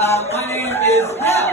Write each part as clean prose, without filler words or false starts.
My name is,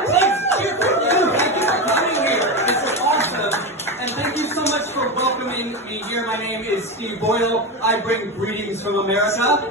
please cheer for you. Thank you for coming here. This is awesome. And thank you so much for welcoming me here. My name is Steve Boyle. I bring greetings from America.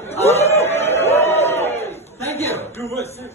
Thank you.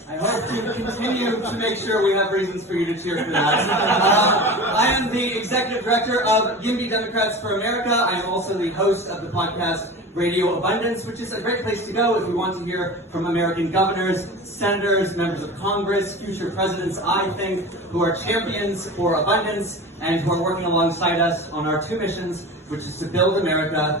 I hope to continue to make sure we have reasons for you to cheer for that. I am the executive director of YIMBY Democrats for America. I am also the host of the podcast Radio Abundance, which is a great place to go if we want to hear from American governors, senators, members of Congress, future presidents, I think, who are champions for abundance and who are working alongside us on our two missions, which is to build America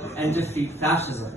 and defeat fascism.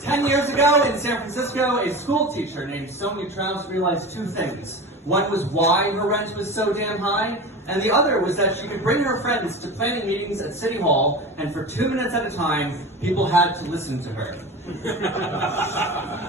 10 years ago in San Francisco, a school teacher named Sonia Trouse realized two things. One was why her rent was so damn high, and the other was that she could bring her friends to planning meetings at City Hall, and for 2 minutes at a time, people had to listen to her.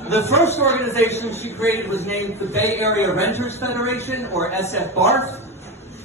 The first organization she created was named the Bay Area Renters Federation, or SF-BARF.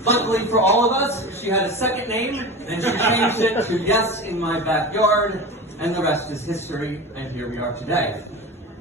Luckily for all of us, she had a second name, and she changed it to Yes in My Backyard, and the rest is history, and here we are today.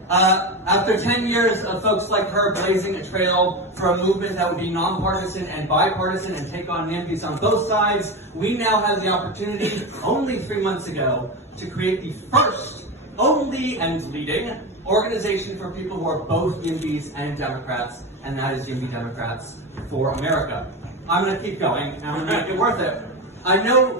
After 10 years of folks like her blazing a trail for a movement that would be nonpartisan and bipartisan and take on NIMBYs on both sides, we now have the opportunity, only 3 months ago, to create the first, only and leading organization for people who are both YIMBYs and Democrats, and that is YIMBY Democrats for America. I'm going to keep going, and I'm going to make it worth it. I know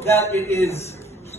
that it is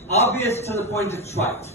obvious to the point of trite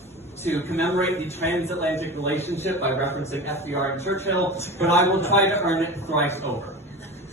to commemorate the transatlantic relationship by referencing FDR and Churchill, but I will try to earn it thrice over.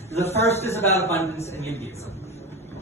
The first is about abundance and YIMBYism.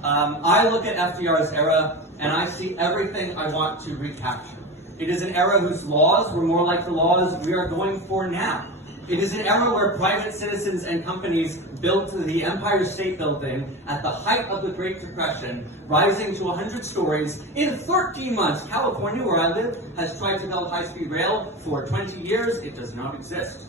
I look at FDR's era, and I see everything I want to recapture. It is an era whose laws were more like the laws we are going for now. It is an era where private citizens and companies built the Empire State Building at the height of the Great Depression, rising to 100 stories. In 13 months, California, where I live, has tried to build high-speed rail for 20 years. It does not exist.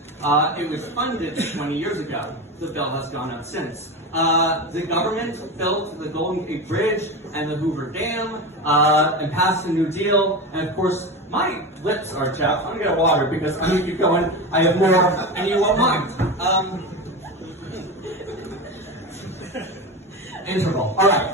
It was funded 20 years ago. The bill has gone up since. The government built the Golden Gate Bridge and the Hoover Dam and passed a New Deal. And of course, my lips are chapped. I'm going to get water because I'm going to keep going. I have more, and you won't mind. Interval. All right.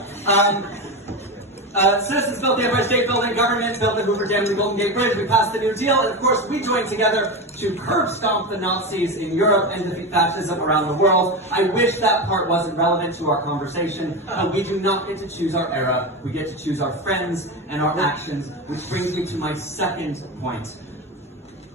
Citizens built the Empire State Building, government built the Hoover Dam and the Golden Gate Bridge, we passed the New Deal, and of course we joined together to curb stomp the Nazis in Europe and defeat fascism around the world. I wish that part wasn't relevant to our conversation, but we do not get to choose our era, we get to choose our friends and our actions, which brings me to my second point.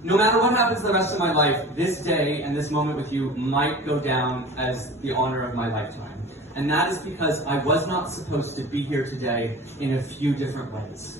No matter what happens the rest of my life, this day and this moment with you might go down as the honor of my lifetime. And that is because I was not supposed to be here today in a few different ways.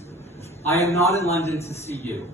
I am not in London to see you.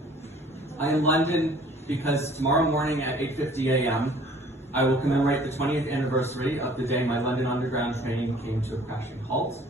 I am in London because tomorrow morning at 8:50 a.m., I will commemorate the 20th anniversary of the day my London Underground train came to a crashing halt.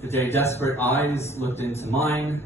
The day desperate eyes looked into mine.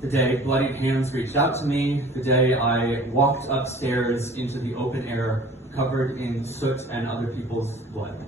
The day bloodied hands reached out to me. The day I walked upstairs into the open air covered in soot and other people's blood.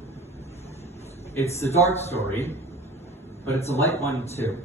It's a dark story, but it's a light one too,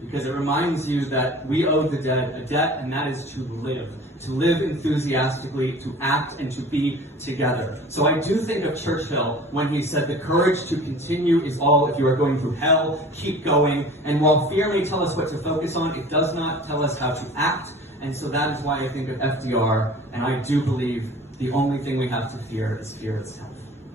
because it reminds you that we owe the dead a debt, and that is to live enthusiastically, to act, and to be together. So I do think of Churchill when he said, the courage to continue is all. If you are going through hell, keep going. And while fear may tell us what to focus on, it does not tell us how to act, and so that is why I think of FDR, and I do believe the only thing we have to fear is fear itself.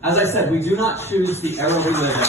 As I said, we do not choose the era we live in.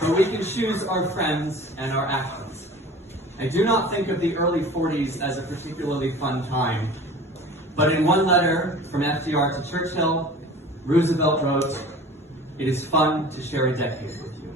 But we can choose our friends and our actions. I do not think of the early 40s as a particularly fun time, but in one letter from FDR to Churchill, Roosevelt wrote, "It is fun to share a decade with you."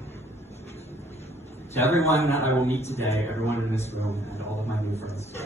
To everyone that I will meet today, everyone in this room, and all of my new friends today,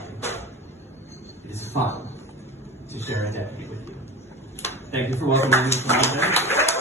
it is fun to share a decade with you. Thank you for welcoming me to London.